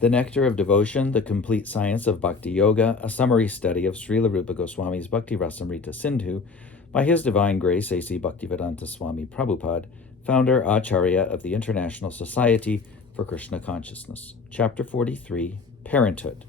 The Nectar of Devotion, The Complete Science of Bhakti Yoga, a summary study of Srila Rupa Goswami's Bhakti Rasamrita Sindhu by His Divine Grace A.C. Bhaktivedanta Swami Prabhupada, founder Acharya of the International Society for Krishna Consciousness. Chapter 43, Parenthood.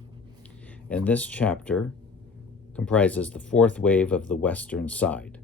And this chapter comprises the fourth wave of the western side,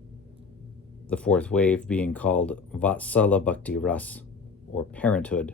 the fourth wave being called Vatsala Bhakti Ras, or Parenthood,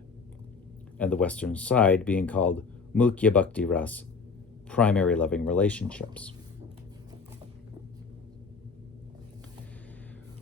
and the western side being called Mukhya Bhakti Ras, primary loving relationships.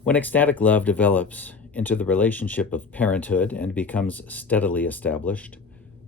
When ecstatic love develops into the relationship of parenthood and becomes steadily established,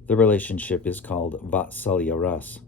the relationship is called Vatsalya Ras.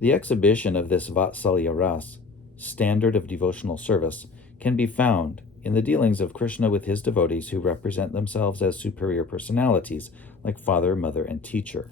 The exhibition of this Vatsalya Ras, standard of devotional service, can be found in the dealings of Krishna with his devotees who represent themselves as superior personalities, like father, mother, and teacher.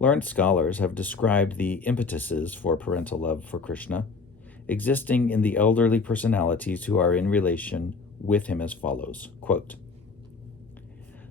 Learned scholars have described the impetuses for parental love for Krishna existing in the elderly personalities who are in relation with him as follows, quote,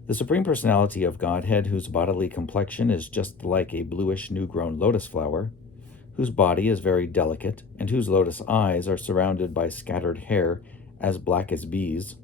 "The Supreme Personality of Godhead, whose bodily complexion is just like a bluish new-grown lotus flower, whose body is very delicate, and whose lotus eyes are surrounded by scattered hair as black as bees,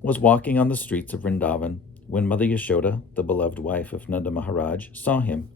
was walking on the streets of Vrindavan when Mother Yashoda, the beloved wife of Nanda Maharaj, saw him.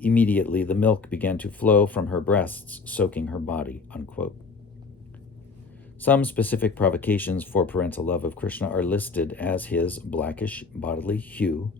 Immediately the milk began to flow from her breasts, soaking her body," unquote. Some specific provocations for parental love of Krishna are listed as his blackish bodily hue,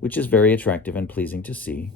which is very attractive and pleasing to see,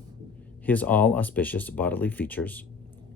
his all-auspicious bodily features,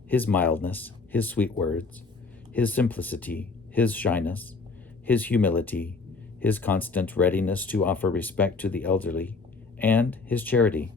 his mildness, his sweet words, his simplicity, his shyness, his humility, his constant readiness to offer respect to the elderly, and his charity.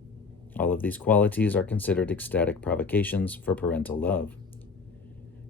All of these qualities are considered ecstatic provocations for parental love.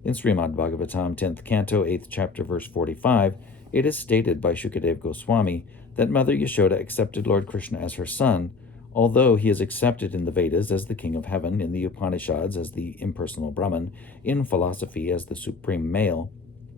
In Srimad Bhagavatam, 10th Canto, 8th chapter, verse 45, it is stated by Shukadev Goswami that Mother Yashoda accepted Lord Krishna as her son, although he is accepted in the Vedas as the king of heaven, in the Upanishads as the impersonal Brahman, in philosophy as the supreme male,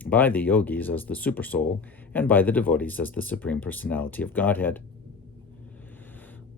by the yogis as the supersoul, and by the devotees as the supreme personality of Godhead.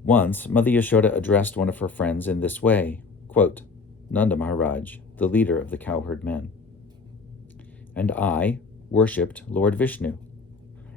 Once, Mother Yashoda addressed one of her friends in this way, quote, "Nanda Maharaj, the leader of the cowherd men, and I worshipped Lord Vishnu.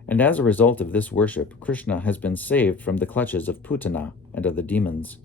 And as a result of this worship, Krishna has been saved from the clutches of Putana and of the demons.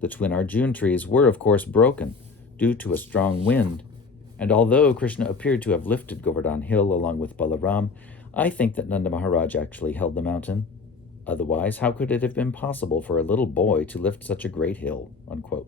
The twin Arjun trees were, of course, broken due to a strong wind, and although Krishna appeared to have lifted Govardhan Hill along with Balaram, I think that Nanda Maharaj actually held the mountain. Otherwise, how could it have been possible for a little boy to lift such a great hill?" Unquote.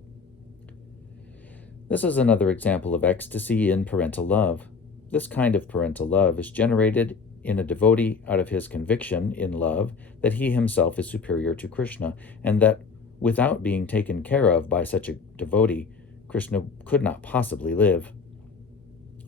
This is another example of ecstasy in parental love. This kind of parental love is generated in a devotee out of his conviction in love that he himself is superior to Krishna, and that without being taken care of by such a devotee, Krishna could not possibly live.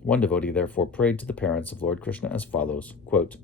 One devotee therefore prayed to the parents of Lord Krishna as follows, quote,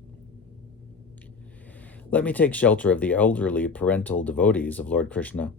"Let me take shelter of the elderly parental devotees of Lord Krishna.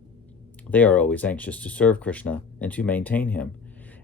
They are always anxious to serve Krishna and to maintain him,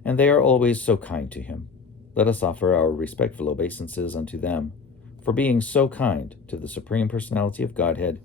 and they are always so kind to him. Let us offer our respectful obeisances unto them, for being so kind to the Supreme Personality of Godhead,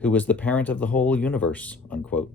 who is the parent of the whole universe," unquote.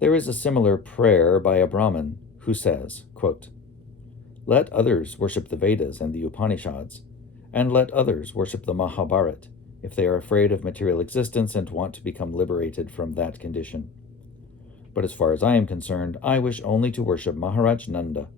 There is a similar prayer by a Brahmin who says, quote, "Let others worship the Vedas and the Upanishads, and let others worship the Mahabharata, if they are afraid of material existence and want to become liberated from that condition. But as far as I am concerned, I wish only to worship Maharaj Nanda,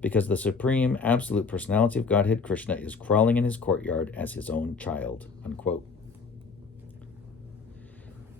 because the Supreme Absolute Personality of Godhead Krishna is crawling in his courtyard as his own child," unquote.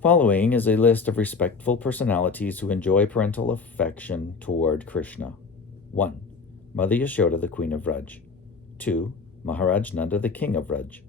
Following is a list of respectful personalities who enjoy parental affection toward Krishna. 1. Mother Yashoda, the Queen of Vraj. 2. Maharaj Nanda, the King of Vraj.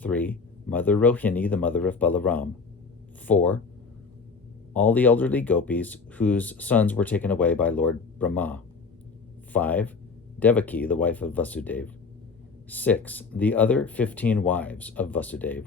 3. Mother Rohini, the mother of Balaram. 4. All the elderly gopis whose sons were taken away by Lord Brahma. 5. Devaki, the wife of Vasudeva. 6. The other 15 wives of Vasudeva.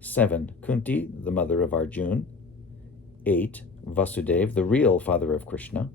7. Kunti, the mother of Arjun. 8. Vasudeva, the real father of Krishna.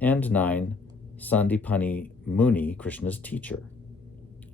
And 9. Sandipani Muni, Krishna's teacher.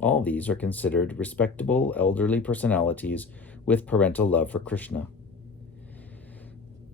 All these are considered respectable elderly personalities with parental love for Krishna.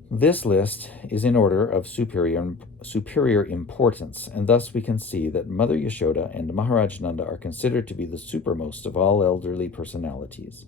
This list is in order of superior importance, and thus we can see that Mother Yashoda and Maharaj Nanda are considered to be the supermost of all elderly personalities.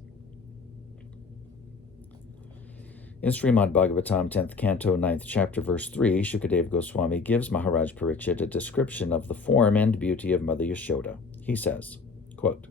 In Srimad Bhagavatam, 10th Canto, 9th Chapter, Verse 3, Shukadeva Goswami gives Maharaj Parikshit a description of the form and beauty of Mother Yashoda. He says, quote,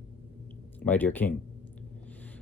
"My dear king,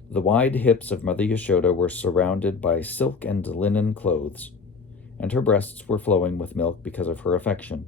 the wide hips of Mother Yashoda were surrounded by silk and linen clothes, and her breasts were flowing with milk because of her affection.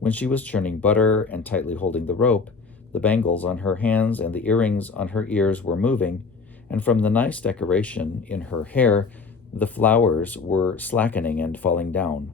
When she was churning butter and tightly holding the rope, the bangles on her hands and the earrings on her ears were moving, and from the nice decoration in her hair, the flowers were slackening and falling down.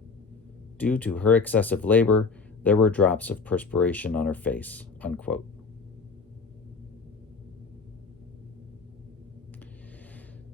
Due to her excessive labor, there were drops of perspiration on her face." Unquote.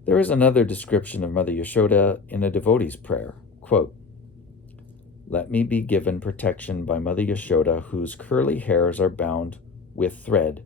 There is another description of Mother Yashoda in a devotee's prayer. Quote, "Let me be given protection by Mother Yashoda, whose curly hairs are bound with thread,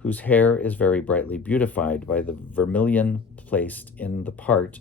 whose hair is very brightly beautified by the vermilion placed in the part,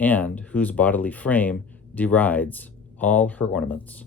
and whose bodily frame derides all her ornaments.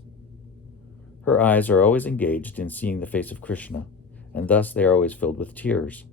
Her eyes are always engaged in seeing the face of Krishna, and thus they are always filled with tears.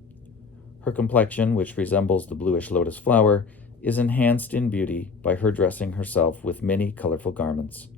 Her complexion, which resembles the bluish lotus flower, is enhanced in beauty by her dressing herself with many colorful garments.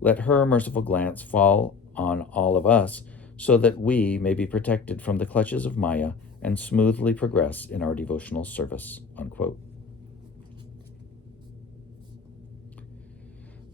Let her merciful glance fall on all of us, so that we may be protected from the clutches of Maya and smoothly progress in our devotional service." Unquote.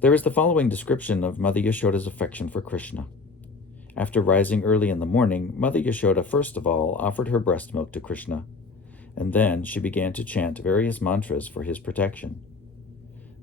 There is the following description of Mother Yashoda's affection for Krishna. After rising early in the morning, Mother Yashoda first of all offered her breast milk to Krishna, and then she began to chant various mantras for his protection.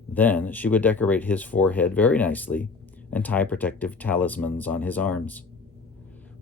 Then she would decorate his forehead very nicely and tie protective talismans on his arms.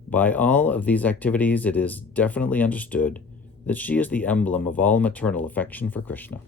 By all of these activities, it is definitely understood that she is the emblem of all maternal affection for Krishna.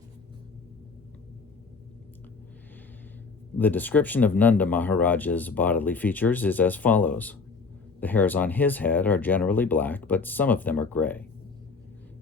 The description of Nanda Maharaj's bodily features is as follows. The hairs on his head are generally black, but some of them are gray.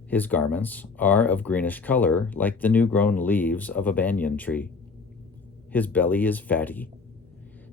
His garments are of greenish color, like the new-grown leaves of a banyan tree. His belly is fatty.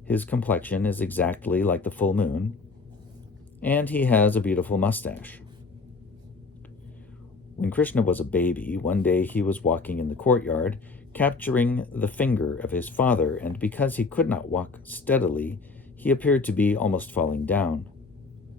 His complexion is exactly like the full moon, and he has a beautiful mustache. When Krishna was a baby, one day he was walking in the courtyard, capturing the finger of his father, and because he could not walk steadily, he appeared to be almost falling down.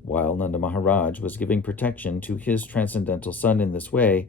While Nanda Maharaj was giving protection to his transcendental son in this way,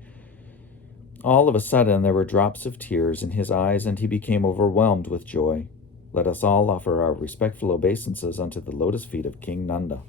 all of a sudden there were drops of tears in his eyes, and he became overwhelmed with joy. Let us all offer our respectful obeisances unto the lotus feet of King Nanda.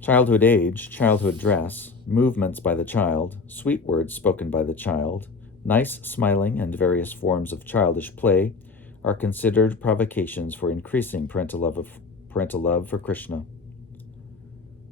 Childhood age, childhood dress, movements by the child, sweet words spoken by the child, nice smiling, and various forms of childish play are considered provocations for increasing parental love for Krishna.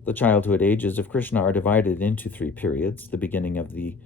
The childhood ages of Krishna are divided into 3 periods: the beginning of the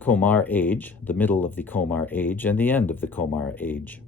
Komar age, the middle of the Komar age, and the end of the Komar age.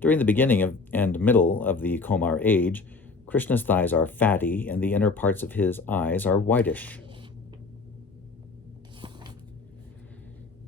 During the beginning and middle of the Komar age, Krishna's thighs are fatty, and the inner parts of his eyes are whitish.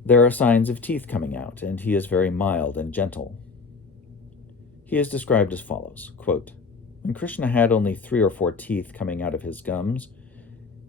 There are signs of teeth coming out, and he is very mild and gentle. He is described as follows, quote, "When Krishna had only 3 or 4 teeth coming out of his gums,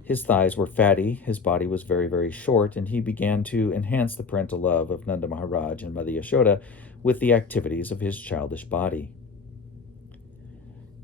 his thighs were fatty, his body was very, very short, and he began to enhance the parental love of Nanda Maharaj and Mother Yashoda with the activities of his childish body.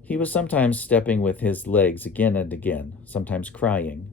He was sometimes stepping with his legs again and again, sometimes crying,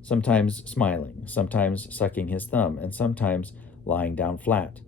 sometimes smiling, sometimes sucking his thumb, and sometimes lying down flat.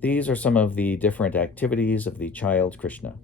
These are some of the different activities of the child Krishna.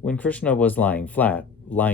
When Krishna was lying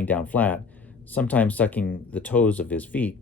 down flat, sometimes sucking the toes of his feet,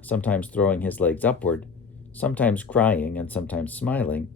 sometimes throwing his legs upward, sometimes crying, and sometimes smiling,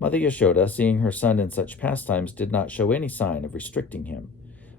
Mother Yashoda, seeing her son in such pastimes, did not show any sign of restricting him,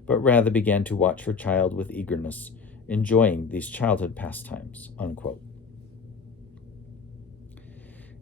but rather began to watch her child with eagerness, enjoying these childhood pastimes." Unquote.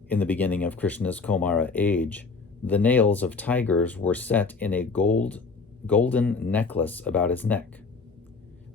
In the beginning of Krishna's Komara age, The nails of tigers were set in a golden necklace about his neck.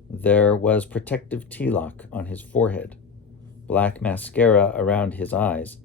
There was protective tilak on his forehead, black mascara around his eyes,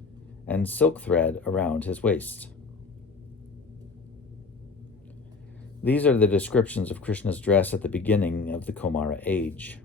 and silk thread around his waist. These are the descriptions of Krishna's dress at the beginning of the Kumara age.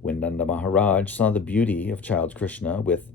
When Nanda Maharaj saw the beauty of child Krishna with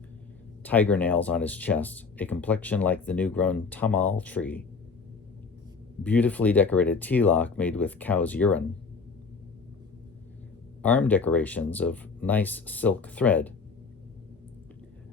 tiger nails on his chest, a complexion like the new-grown tamal tree, beautifully decorated tilak made with cow's urine, arm decorations of nice silk thread,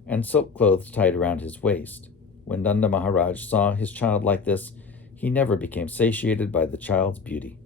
and silk clothes tied around his waist. When Nanda Maharaj saw his child like this, he never became satiated by the child's beauty.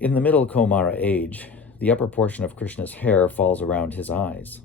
In the middle Kumara age, the upper portion of Krishna's hair falls around his eyes.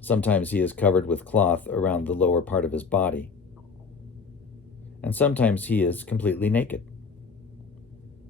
Sometimes he is covered with cloth around the lower part of his body, and sometimes he is completely naked.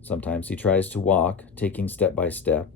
Sometimes he tries to walk, taking step by step,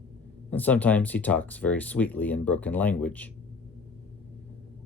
and sometimes he talks very sweetly in broken language.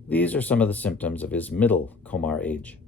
These are some of the symptoms of his middle Kumar age.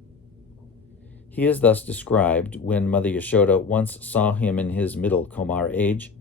He is thus described when Mother Yashoda once saw him in his middle Kumar age.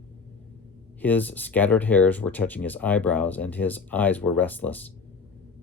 His scattered hairs were touching his eyebrows, and his eyes were restless,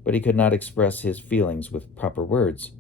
but he could not express his feelings with proper words.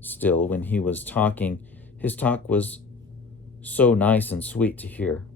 Still, when he was talking, his talk was so nice and sweet to hear.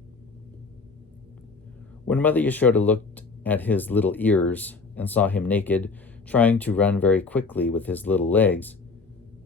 When Mother Yashoda looked at his little ears and saw him naked, trying to run very quickly with his little legs,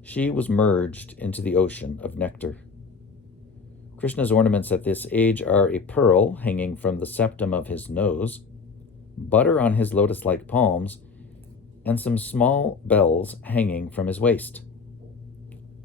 she was merged into the ocean of nectar. Krishna's ornaments at this age are a pearl hanging from the septum of his nose, butter on his lotus-like palms, and some small bells hanging from his waist.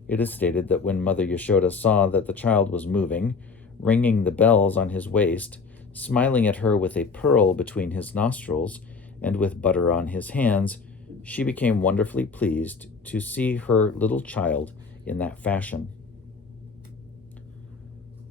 It is stated that when Mother Yashoda saw that the child was moving, ringing the bells on his waist, smiling at her with a pearl between his nostrils, and with butter on his hands, she became wonderfully pleased to see her little child in that fashion.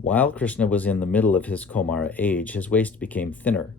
While Krishna was in the middle of his Kumara age, his waist became thinner,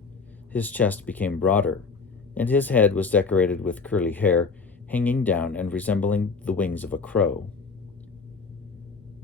his chest became broader, and his head was decorated with curly hair, hanging down and resembling the wings of a crow.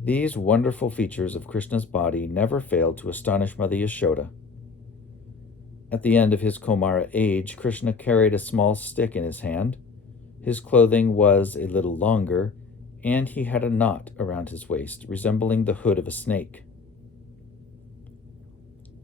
These wonderful features of Krishna's body never failed to astonish Mother Yashoda. At the end of his Kumara age, Krishna carried a small stick in his hand. His clothing was a little longer, and he had a knot around his waist, resembling the hood of a snake.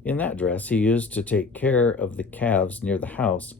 In that dress, he used to take care of the calves near the house,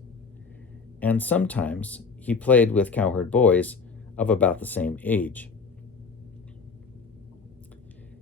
and sometimes he played with cowherd boys of about the same age.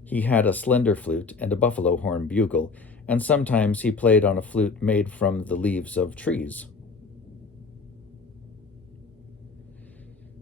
He had a slender flute and a buffalo horn bugle, and sometimes he played on a flute made from the leaves of trees.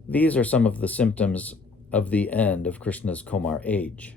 These are some of the symptoms of the end of Krishna's Kumar age.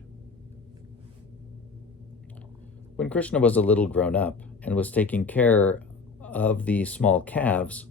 When Krishna was a little grown up and was taking care of the small calves,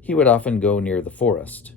he would often go near the forest.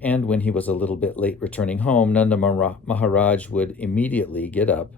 And when he was a little bit late returning home, Nanda Maharaj would immediately get up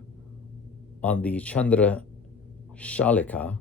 on the Chandra Shalika,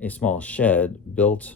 a small shed built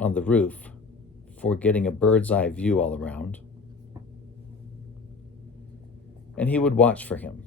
on the roof for getting a bird's eye view all around, and he would watch for him.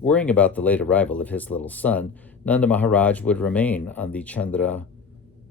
Worrying about the late arrival of his little son, Nanda Maharaj would remain on the Chandra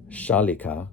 Shalika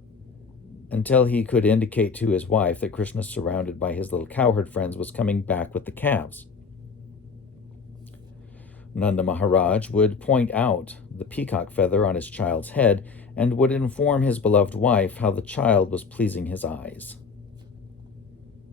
until he could indicate to his wife that Krishna, surrounded by his little cowherd friends, was coming back with the calves. Nanda Maharaj would point out the peacock feather on his child's head and would inform his beloved wife how the child was pleasing his eyes.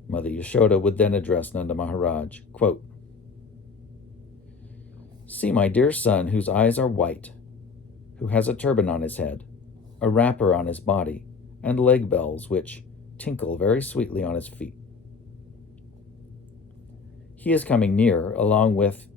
Mother Yashoda would then address Nanda Maharaj, quote, "See my dear son, whose eyes are white, who has a turban on his head, a wrapper on his body, and leg bells which tinkle very sweetly on his feet. He is coming near, along with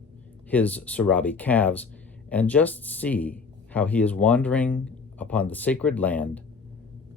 his Surabi calves, and just see how he is wandering upon the sacred land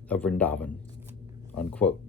of Vrindavan." Unquote.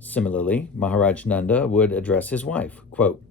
Similarly, Maharaj Nanda would address his wife, quote,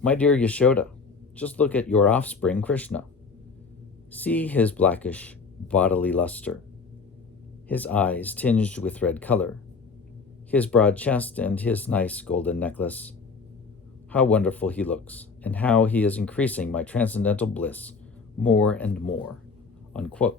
"My dear Yashoda, just look at your offspring Krishna. See his blackish bodily luster, his eyes tinged with red color, his broad chest and his nice golden necklace. How wonderful he looks, and how he is increasing my transcendental bliss more and more," unquote.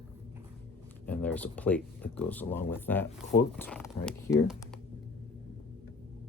And there's a plate that goes along with that quote right here.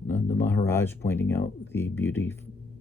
Nanda Maharaj pointing out the beauty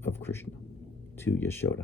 of Krishna to Yashoda.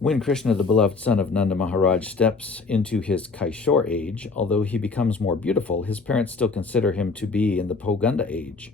When Krishna, the beloved son of Nanda Maharaj, steps into his Kaishore age, although he becomes more beautiful, his parents still consider him to be in the Poganda age,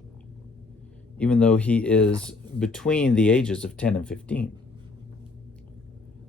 even though he is between the ages of 10 and 15.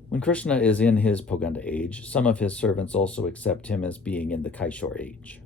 When Krishna is in his Poganda age, some of his servants also accept him as being in the Kaishore age.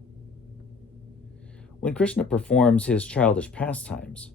When Krishna performs his childish pastimes,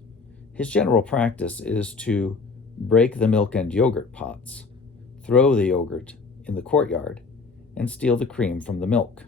his general practice is to break the milk and yogurt pots, throw the yogurt in the courtyard, and steal the cream from the milk.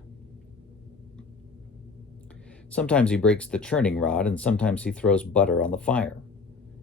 Sometimes he breaks the churning rod, and sometimes he throws butter on the fire.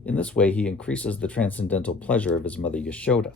In this way, he increases the transcendental pleasure of his mother Yashoda.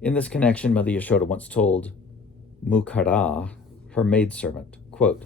In this connection, Mother Yashoda once told Mukhara, her maidservant, quote,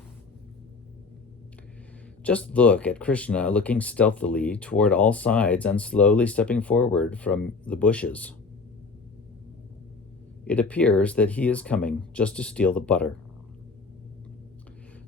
"Just look at Krishna looking stealthily toward all sides and slowly stepping forward from the bushes. It appears that he is coming just to steal the butter.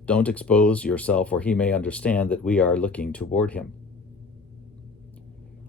Don't expose yourself, or he may understand that we are looking toward him.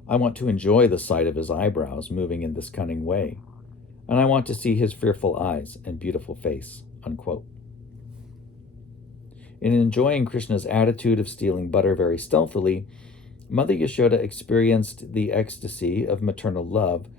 I want to enjoy the sight of his eyebrows moving in this cunning way, and I want to see his fearful eyes and beautiful face," unquote. In enjoying Krishna's attitude of stealing butter very stealthily, Mother Yashoda experienced the ecstasy of maternal love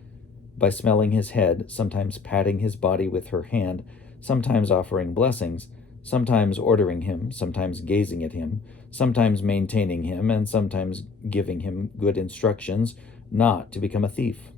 by smelling his head, sometimes patting his body with her hand, sometimes offering blessings, sometimes ordering him, sometimes gazing at him, sometimes maintaining him, and sometimes giving him good instructions not to become a thief.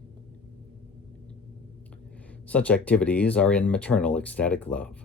Such activities are in maternal ecstatic love.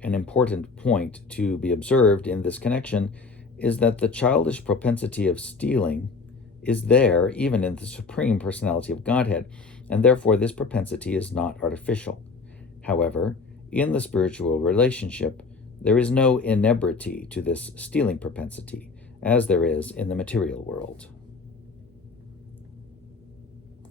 An important point to be observed in this connection is that the childish propensity of stealing is there even in the Supreme Personality of Godhead, and therefore this propensity is not artificial. However, in the spiritual relationship, there is no inebriety to this stealing propensity, as there is in the material world.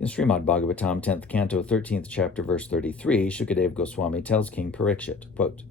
In Srimad Bhagavatam, 10th Canto, 13th chapter, verse 33, Shukadeva Goswami tells King Parikshit, quote,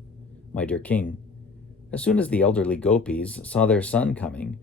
"My dear king, as soon as the elderly gopis saw their son coming,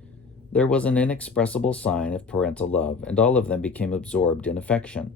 there was an inexpressible sign of parental love, and all of them became absorbed in affection.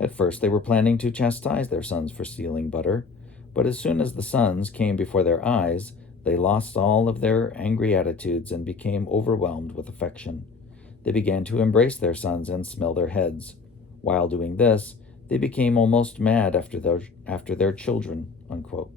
At first they were planning to chastise their sons for stealing butter, but as soon as the sons came before their eyes, they lost all of their angry attitudes and became overwhelmed with affection. They began to embrace their sons and smell their heads. While doing this, they became almost mad after their children," unquote.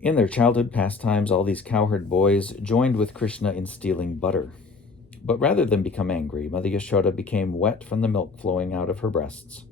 In their childhood pastimes, all these cowherd boys joined with Krishna in stealing butter. But rather than become angry, Mother Yashoda became wet from the milk flowing out of her breasts.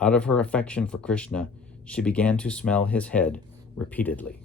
Out of her affection for Krishna, she began to smell his head repeatedly.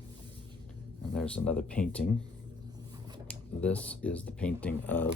And there's another painting. This is the painting of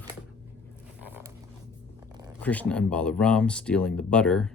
Krishna and Balaram stealing the butter,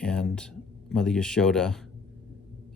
and Mother Yashoda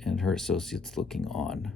and her associates looking on.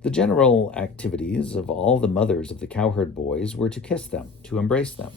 The general activities of all the mothers of the cowherd boys were to kiss them, to embrace them,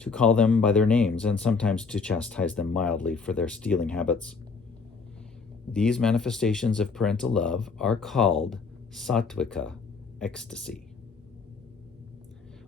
to call them by their names, and sometimes to chastise them mildly for their stealing habits. These manifestations of parental love are called sattvika ecstasy,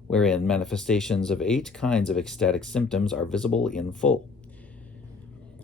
wherein manifestations of 8 kinds of ecstatic symptoms are visible in full.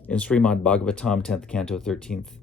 In Srimad Bhagavatam, 10th Canto, 13th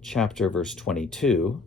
chapter, verse 22,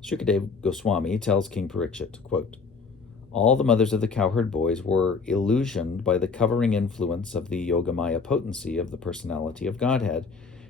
Shukadeva Goswami tells King Parikshit, quote, All the mothers of the cowherd boys were illusioned by the covering influence of the Yogamaya potency of the personality of Godhead,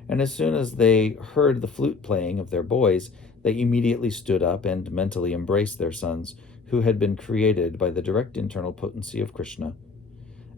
and as soon as they heard the flute playing of their boys, they immediately stood up and mentally embraced their sons, who had been created by the direct internal potency of Krishna.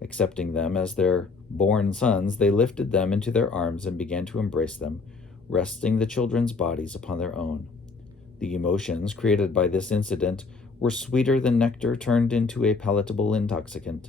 Accepting them as their born sons, they lifted them into their arms and began to embrace them, resting the children's bodies upon their own. The emotions created by this incident were sweeter than nectar turned into a palatable intoxicant,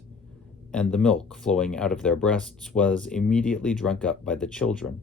and the milk flowing out of their breasts was immediately drunk up by the children."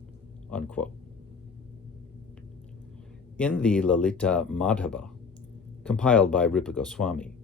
Unquote. In the Lalita Madhava, compiled by Rupa Goswami,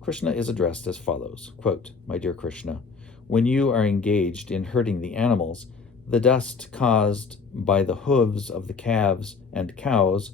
Krishna is addressed as follows, quote, "My dear Krishna, when you are engaged in herding the animals, the dust caused by the hooves of the calves and cows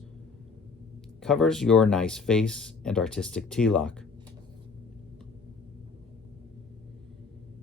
covers your nice face and artistic tilak,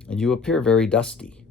and you appear very dusty.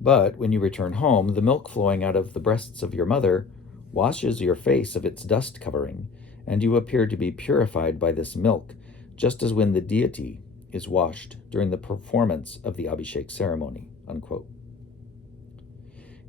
But when you return home, the milk flowing out of the breasts of your mother washes your face of its dust covering, and you appear to be purified by this milk, just as when the deity is washed during the performance of the Abhishek ceremony." Unquote.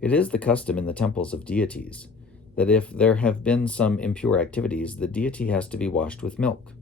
It is the custom in the temples of deities that if there have been some impure activities, the deity has to be washed with milk.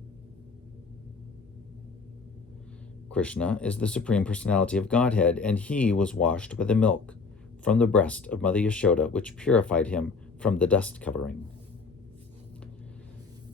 Krishna is the Supreme Personality of Godhead, and he was washed by the milk from the breast of Mother Yashoda, which purified him from the dust covering.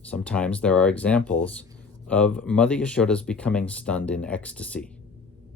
Sometimes there are examples of Mother Yashoda's becoming stunned in ecstasy.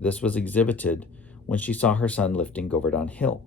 This was exhibited when she saw her son lifting Govardhan Hill.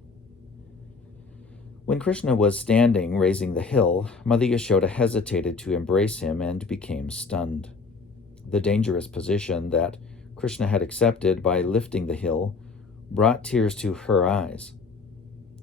When Krishna was standing raising the hill, Mother Yashoda hesitated to embrace him and became stunned. The dangerous position that Krishna had accepted by lifting the hill brought tears to her eyes.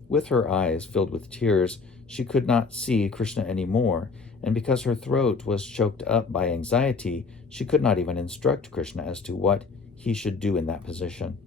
With her eyes filled with tears, she could not see Krishna anymore, and because her throat was choked up by anxiety, she could not even instruct Krishna as to what he should do in that position.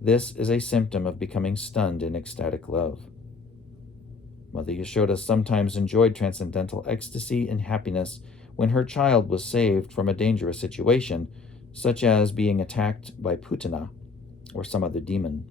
This is a symptom of becoming stunned in ecstatic love. Mother Yashoda sometimes enjoyed transcendental ecstasy and happiness when her child was saved from a dangerous situation, such as being attacked by Putana or some other demon.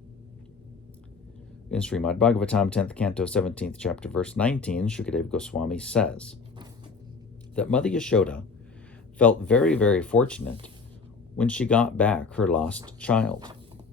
In Srimad Bhagavatam, 10th Canto, 17th chapter, verse 19, Shukadeva Goswami says that Mother Yashoda felt very, very fortunate when she got back her lost child.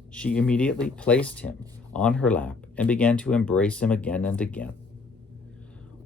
She immediately placed him on her lap and began to embrace him again and again.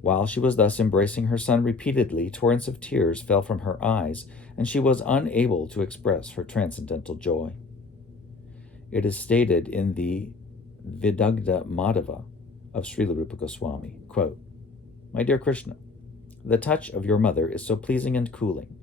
While she was thus embracing her son repeatedly, torrents of tears fell from her eyes, and she was unable to express her transcendental joy. It is stated in the Vidagdha Madhava of Srila Rupa Goswami, quote, "My dear Krishna, the touch of your mother is so pleasing and cooling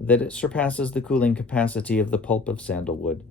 that it surpasses the cooling capacity of the pulp of sandalwood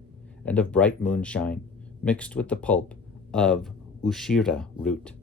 and of bright moonshine mixed with the pulp of ushira root.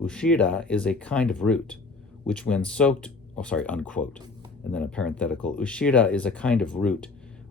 Ushira is a kind of root which when soaked, unquote, and then a parenthetical, ushira is a kind of root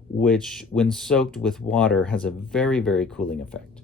which when soaked with water has a very, very cooling effect.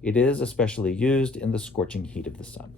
It is especially used in the scorching heat of the sun."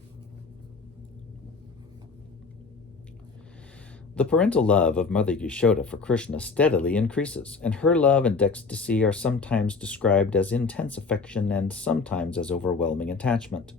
The parental love of Mother Yashoda for Krishna steadily increases, and her love and ecstasy are sometimes described as intense affection and sometimes as overwhelming attachment.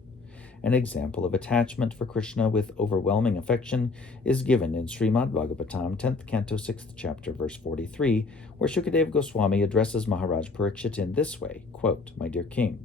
An example of attachment for Krishna with overwhelming affection is given in Srimad Bhagavatam, 10th Canto, 6th chapter, verse 43, where Shukadeva Goswami addresses Maharaj Parikshit in this way, quote, "My dear king,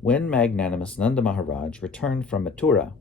when magnanimous Nanda Maharaj returned from Mathura,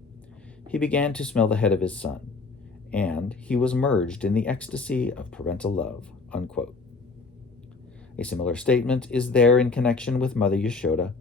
he began to smell the head of his son, and he was merged in the ecstasy of parental love." Unquote. A similar statement is there in connection with Mother Yashoda,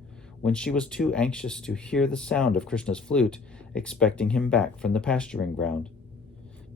when she was too anxious to hear the sound of Krishna's flute, expecting him back from the pasturing ground.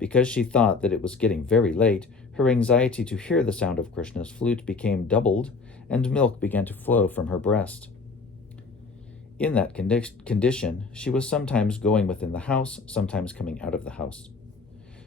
Because she thought that it was getting very late, her anxiety to hear the sound of Krishna's flute became doubled, and milk began to flow from her breast. In that condition, she was sometimes going within the house, sometimes coming out of the house.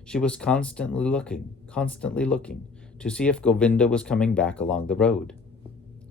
She was constantly looking to see if Govinda was coming back along the road.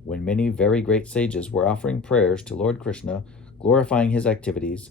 When many very great sages were offering prayers to Lord Krishna, glorifying his activities,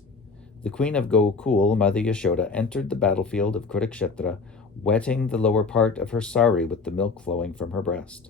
the queen of Gokul, Mother Yashoda, entered the battlefield of Kurukshetra wetting the lower part of her sari with the milk flowing from her breast.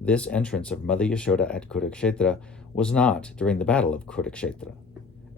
This entrance of Mother Yashoda at Kurukshetra was not during the battle of Kurukshetra.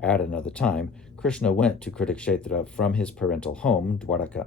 At another time, Krishna went to Kurukshetra from his paternal home, Dwarka,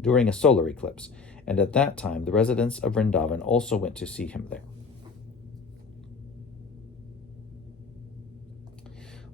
during a solar eclipse, and at that time the residents of Vrindavan also went to see him there.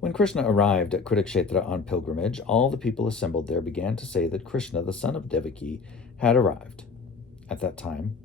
When Krishna arrived at Kurukshetra on pilgrimage, all the people assembled there began to say that Krishna, the son of Devaki, had arrived. At that time,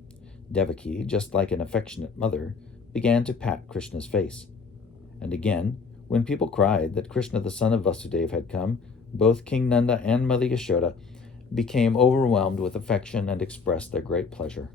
Devaki, just like an affectionate mother, began to pat Krishna's face. And again, when people cried that Krishna, the son of Vasudeva, had come, both King Nanda and Mother Yashoda became overwhelmed with affection and expressed their great pleasure.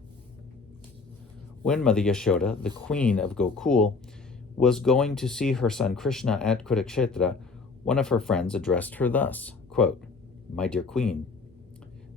When Mother Yashoda, the queen of Gokul, was going to see her son Krishna at Kurukshetra, one of her friends addressed her thus, quote, "My dear queen,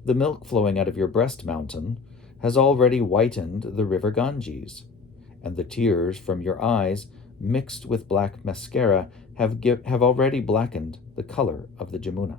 the milk flowing out of your breast mountain has already whitened the river Ganges, and the tears from your eyes, mixed with black mascara, have already blackened the color of the Jamuna.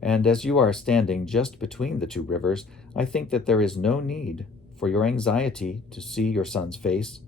And as you are standing just between the two rivers, I think that there is no need for your anxiety to see your son's face.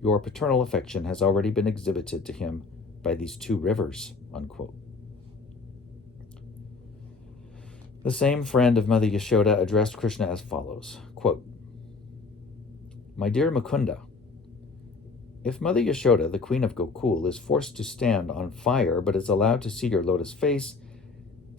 Your paternal affection has already been exhibited to him by these two rivers," unquote. The same friend of Mother Yashoda addressed Krishna as follows, quote, "My dear Mukunda, if Mother Yashoda, the queen of Gokul, is forced to stand on fire but is allowed to see your lotus face,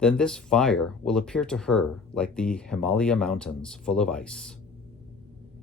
then this fire will appear to her like the Himalaya mountains full of ice.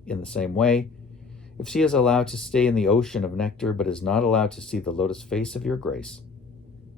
In the same way, if she is allowed to stay in the ocean of nectar but is not allowed to see the lotus face of your grace,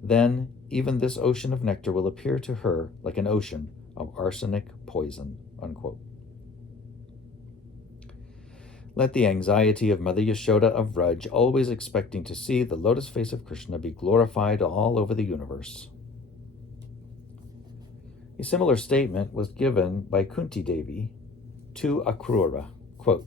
then even this ocean of nectar will appear to her like an ocean of arsenic poison," unquote. Let the anxiety of Mother Yashoda of Vraj, always expecting to see the lotus face of Krishna, be glorified all over the universe. A similar statement was given by Kunti Devi to Akrura, quote,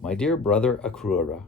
"My dear brother Akrura,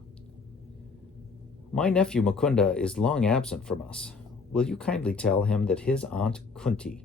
my nephew Mukunda is long absent from us. Will you kindly tell him that his aunt Kunti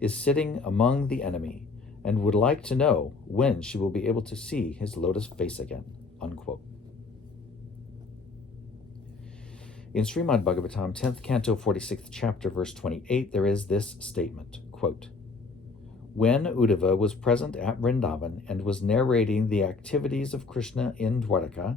is sitting among the enemy and would like to know when she will be able to see his lotus face again," unquote. In Srimad Bhagavatam, 10th Canto, 46th chapter, verse 28, there is this statement, quote, "When Uddhava was present at Vrindavan and was narrating the activities of Krishna in Dwarka,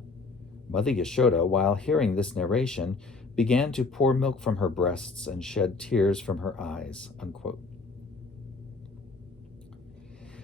Mother Yashoda, while hearing this narration, began to pour milk from her breasts and shed tears from her eyes," unquote.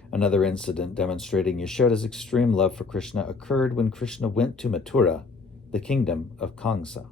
Another incident demonstrating Yashoda's extreme love for Krishna occurred when Krishna went to Mathura, the kingdom of Kamsa.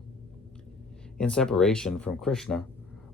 In separation from Krishna,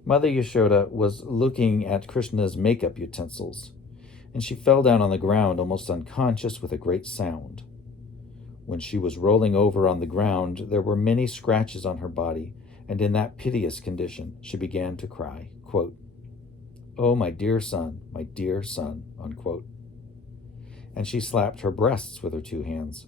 Mother Yashoda was looking at Krishna's makeup utensils, and she fell down on the ground almost unconscious with a great sound. When she was rolling over on the ground, there were many scratches on her body, and in that piteous condition, she began to cry, quote, "Oh, my dear son, unquote." And she slapped her breasts with her two hands.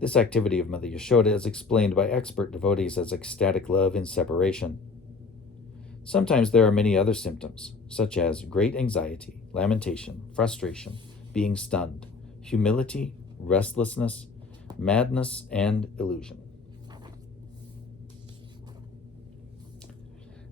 This activity of Mother Yashoda is explained by expert devotees as ecstatic love in separation. Sometimes there are many other symptoms, such as great anxiety, lamentation, frustration, being stunned, humility, restlessness, madness, and illusion.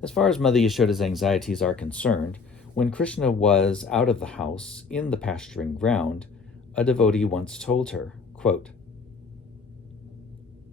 As far as Mother Yashoda's anxieties are concerned, when Krishna was out of the house in the pasturing ground, a devotee once told her, quote,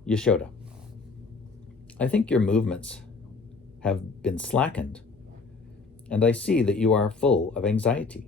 "Yashoda, I think your movements have been slackened, and I see that you are full of anxiety.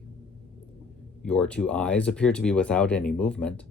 Your two eyes appear to be without any movement,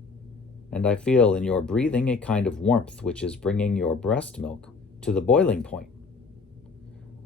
and I feel in your breathing a kind of warmth which is bringing your breast milk to the boiling point.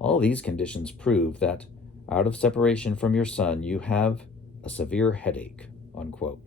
All these conditions prove that, out of separation from your son, you have a severe headache," unquote.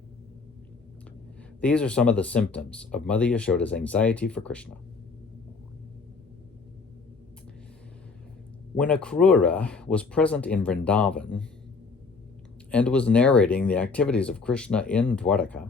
These are some of the symptoms of Mother Yashoda's anxiety for Krishna. When Akrura was present in Vrindavan and was narrating the activities of Krishna in Dwarka,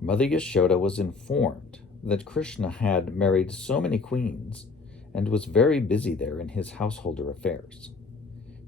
Mother Yashoda was informed that Krishna had married so many queens and was very busy there in his householder affairs.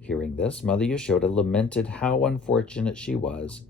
Hearing this, Mother Yashoda lamented how unfortunate she was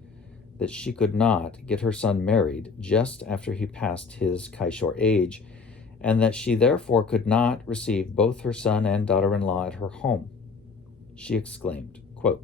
that she could not get her son married just after he passed his Kaishore age, and that she therefore could not receive both her son and daughter-in-law at her home. She exclaimed, quote,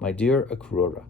"My dear Akrura,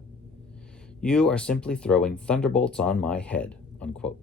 you are simply throwing thunderbolts on my head," unquote.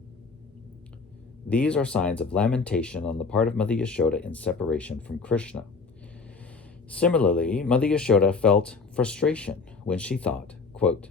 These are signs of lamentation on the part of Mother Yashoda in separation from Krishna. Similarly, Mother Yashoda felt frustration when she thought, quote,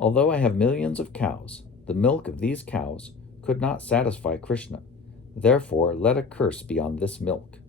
"Although I have millions of cows, the milk of these cows could not satisfy Krishna. Therefore, let a curse be on this milk.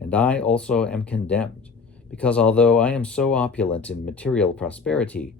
And I also am condemned, because although I am so opulent in material prosperity,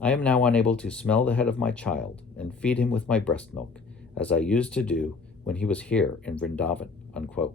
I am now unable to smell the head of my child and feed him with my breast milk, as I used to do when he was here in Vrindavan," unquote.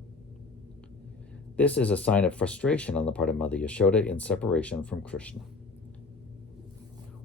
This is a sign of frustration on the part of Mother Yashoda in separation from Krishna.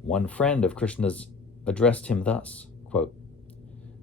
One friend of Krishna's addressed him thus, quote,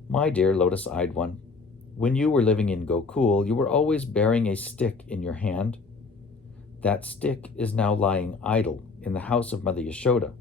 "My dear lotus-eyed one, when you were living in Gokul, you were always bearing a stick in your hand. That stick is now lying idle in the house of Mother Yashoda,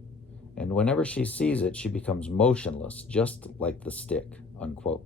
and whenever she sees it, she becomes motionless, just like the stick," unquote.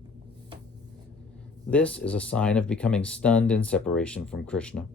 This is a sign of becoming stunned in separation from Krishna.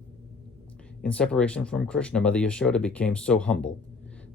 In separation from Krishna, Mother Yashoda became so humble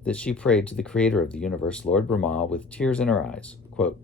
that she prayed to the creator of the universe, Lord Brahma, with tears in her eyes, quote,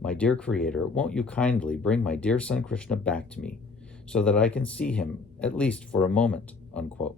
"My dear creator, won't you kindly bring my dear son Krishna back to me, so that I can see him, at least for a moment," unquote.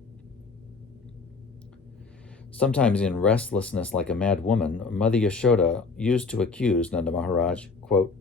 Sometimes in restlessness like a mad woman, Mother Yashoda used to accuse Nanda Maharaj, quote,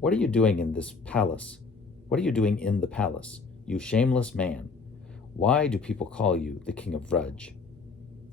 "What are you doing in this palace? What are you doing in the palace, you shameless man? Why do people call you the king of Vraj?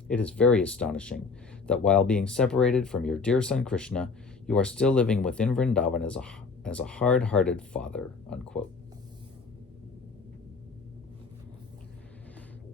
It is very astonishing that while being separated from your dear son Krishna, you are still living within Vrindavan as a hard-hearted father," unquote.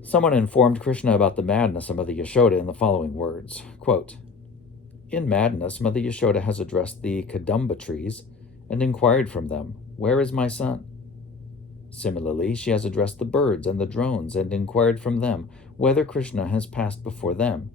Someone informed Krishna about the madness of Mother Yashoda in the following words, quote, "In madness, Mother Yashoda has addressed the Kadamba trees and inquired from them, 'Where is my son?' Similarly, she has addressed the birds and the drones and inquired from them whether Krishna has passed before them,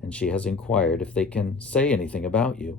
and she has inquired if they can say anything about you.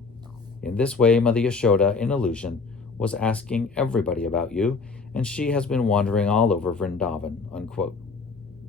In this way, Mother Yashoda, in illusion, was asking everybody about you, and she has been wandering all over Vrindavan," unquote.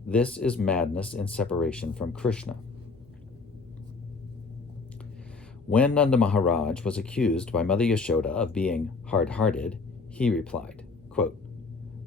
This is madness in separation from Krishna. When Nanda Maharaj was accused by Mother Yashoda of being hard-hearted, he replied, quote,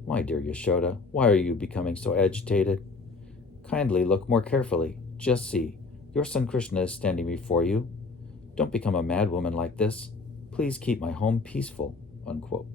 "My dear Yashoda, why are you becoming so agitated? Kindly look more carefully. Just see, your son Krishna is standing before you. Don't become a madwoman like this. Please keep my home peaceful," unquote.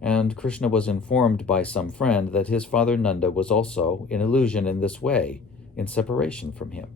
And Krishna was informed by some friend that his father Nanda was also in illusion in this way, in separation from him.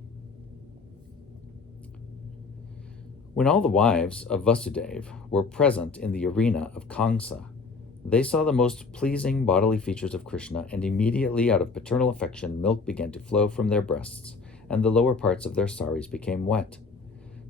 When all the wives of Vasudeva were present in the arena of Kamsa, they saw the most pleasing bodily features of Krishna, and immediately out of paternal affection milk began to flow from their breasts, and the lower parts of their saris became wet.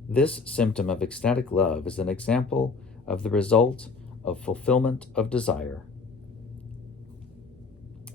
This symptom of ecstatic love is an example of the result of fulfillment of desire.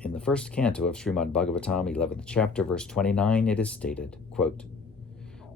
In the first canto of Srimad Bhagavatam, 11th chapter, verse 29, it is stated, quote,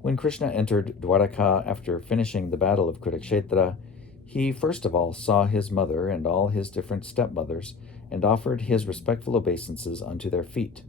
"When Krishna entered Dwaraka after finishing the battle of Kurukshetra, he first of all saw his mother and all his different stepmothers, and offered his respectful obeisances unto their feet.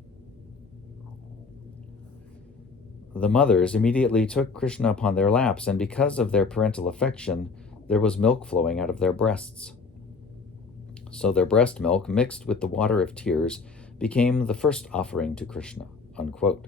The mothers immediately took Krishna upon their laps, and because of their parental affection, there was milk flowing out of their breasts. So their breast milk, mixed with the water of tears, became the first offering to Krishna," unquote.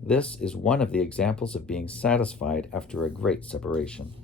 This is one of the examples of being satisfied after a great separation.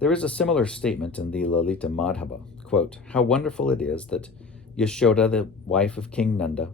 There is a similar statement in the Lalita Madhava, quote, "How wonderful it is that Yashoda, the wife of King Nanda,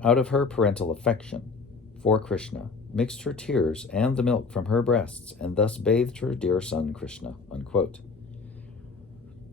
out of her parental affection for Krishna, mixed her tears and the milk from her breasts, and thus bathed her dear son Krishna," unquote.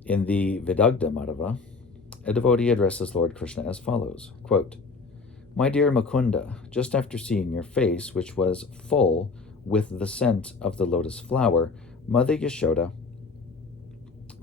In the Vidagdha Madhava, a devotee addresses Lord Krishna as follows, quote, "My dear Mukunda, just after seeing your face, which was full with the scent of the lotus flower, Mother Yashoda,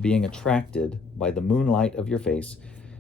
being attracted by the moonlight of your face,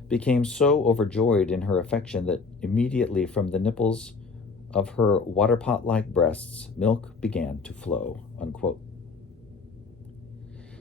became so overjoyed in her affection that immediately from the nipples of her waterpot-like breasts milk began to flow." Unquote.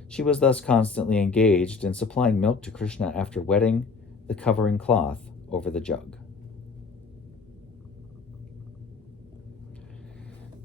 She was thus constantly engaged in supplying milk to Krishna after wetting the covering cloth over the jug.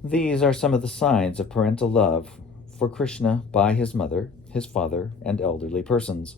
These are some of the signs of parental love for Krishna by his mother, his father, and elderly persons.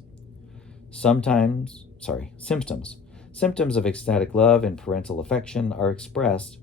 Symptoms of ecstatic love and parental affection are expressed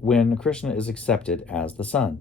when Krishna is accepted as the son.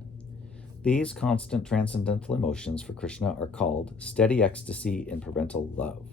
These constant transcendental emotions for Krishna are called steady ecstasy in parental love.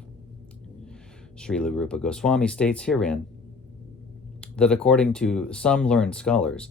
Srila Rupa Goswami states herein that according to some learned scholars,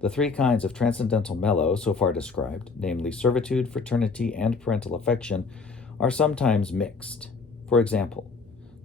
the three kinds of transcendental mellow so far described, namely servitude, fraternity, and parental affection, are sometimes mixed. For example,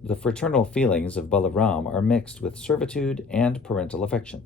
the fraternal feelings of Balaram are mixed with servitude and parental affection.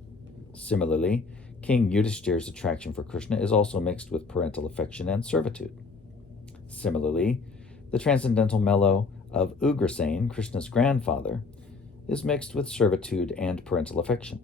Similarly, King Yudhishthir's attraction for Krishna is also mixed with parental affection and servitude. Similarly, the transcendental mellow of Ugrasen, Krishna's grandfather, is mixed with servitude and parental affection.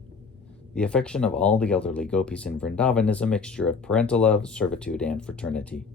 The affection of all the elderly gopis in Vrindavan is a mixture of parental love, servitude, and fraternity.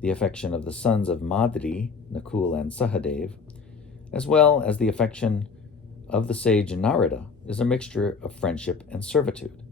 The affection of the sons of Madri, Nakul and Sahadev, as well as the affection of the sage Narada, is a mixture of friendship and servitude.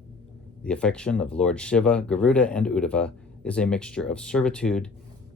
The affection of Lord Shiva, Garuda, and Uddhava is a mixture of servitude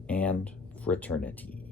and fraternity.